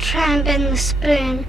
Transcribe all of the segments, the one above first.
try and bend the spoon.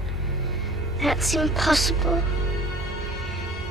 That's impossible.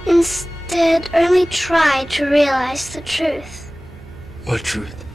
Instead, only try to realize the truth. What truth?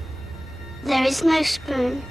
There is no spoon.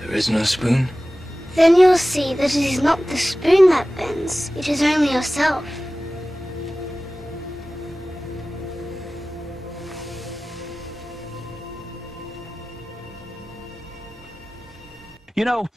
There is no spoon? Then you'll see that it is not the spoon that bends, it is only yourself. You know,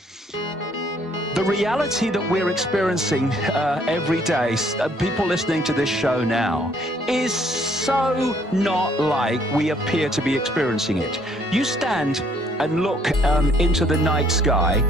the reality that we're experiencing every day, people listening to this show now, is so not like we appear to be experiencing it. You stand and look into the night sky,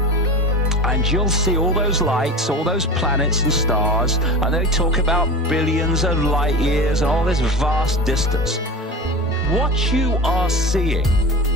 and you'll see all those lights, all those planets and stars, and they talk about billions of light years and all this vast distance. What you are seeing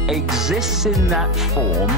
exists in that form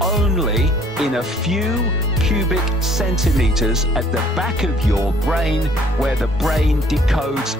only in a few cubic centimeters at the back of your brain, where the brain decodes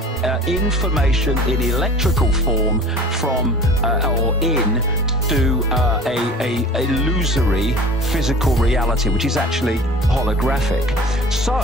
information in electrical form from or in to a illusory physical reality, which is actually holographic. So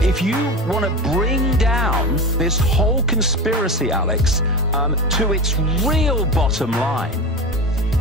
if you want to bring down this whole conspiracy, Alex, to its real bottom line,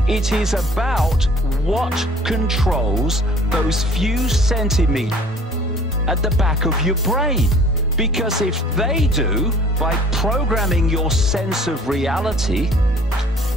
it is about what controls those few centimeters at the back of your brain. Because if they do, by programming your sense of reality,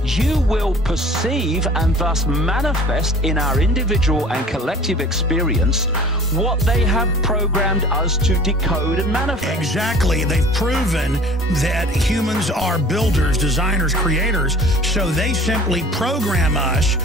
you will perceive and thus manifest in our individual and collective experience what they have programmed us to decode and manifest. Exactly. They've proven that humans are builders, designers, creators, so they simply program us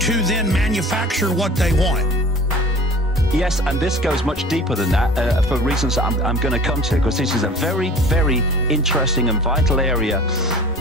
to then manufacture what they want. Yes, and this goes much deeper than that for reasons that I'm going to come to, because this is a very, very interesting and vital area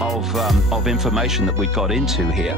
of information that we've got into here.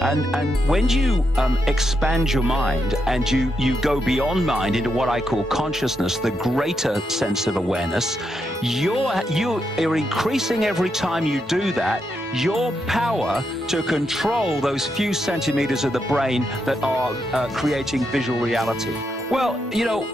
And when you expand your mind and you go beyond mind into what I call consciousness, the greater sense of awareness, you are increasing every time you do that your power to control those few centimeters of the brain that are creating visual reality. Well, you know,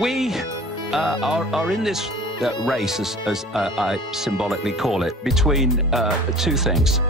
we are in this race, as I symbolically call it, between two things.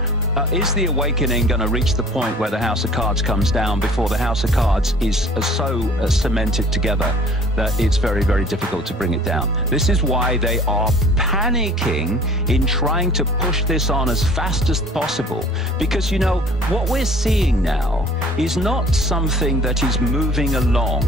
Is the awakening going to reach the point where the House of Cards comes down before the House of Cards is so cemented together that it's very, very difficult to bring it down? This is why they are panicking in trying to push this on as fast as possible. Because, you know, what we're seeing now is not something that is moving along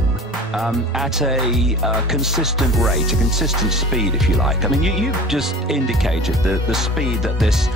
at a consistent rate, a consistent speed, if you like. I mean, you've just indicated the speed that this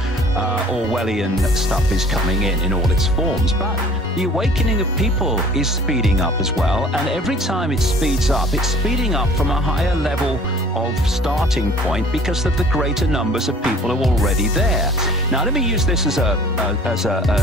Orwellian stuff is coming in all its forms, but the awakening of people is speeding up as well, and every time it speeds up, it's speeding up from a higher level of starting point because of the greater numbers of people who are already there. Now, let me use this as a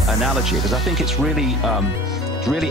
analogy, because I think it's really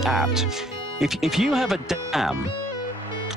apt. If you have a dam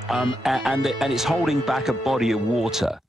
and it's holding back a body of water,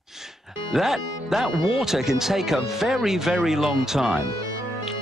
that water can take a very, very long time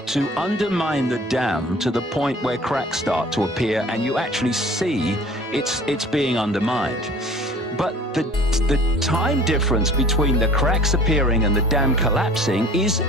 to undermine the dam to the point where cracks start to appear and you actually see it's being undermined. But the time difference between the cracks appearing and the dam collapsing is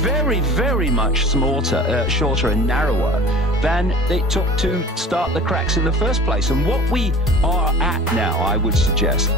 very, very much shorter and narrower than it took to start the cracks in the first place. And what we are at now, I would suggest,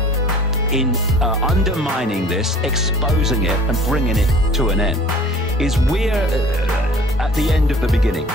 in undermining this, exposing it and bringing it to an end, is we're at the end of the beginning.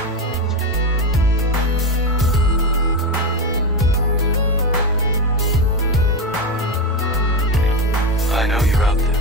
I know you're out there.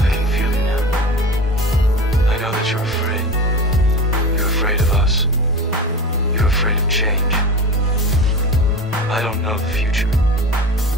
I can feel you now. I know that you're afraid. You're afraid of us. You're afraid of change. I don't know the future.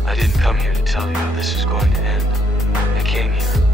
I didn't come here to tell you how this is going to end. I came here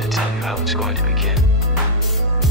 to tell you how it's going to begin.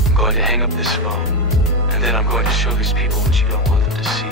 I'm going to hang up this phone, and then I'm going to show these people what you don't want them to see.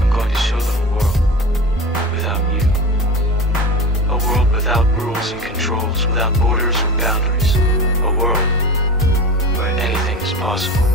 I'm going to show them a world without you. A world without rules and controls, without borders or boundaries. A world where anything is possible.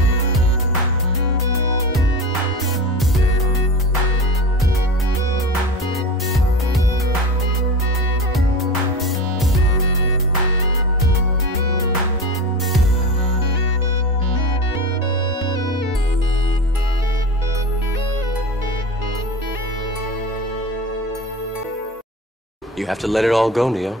You have to let it all go, Neo.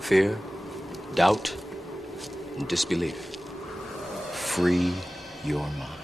Fear, doubt, and disbelief. Free your mind.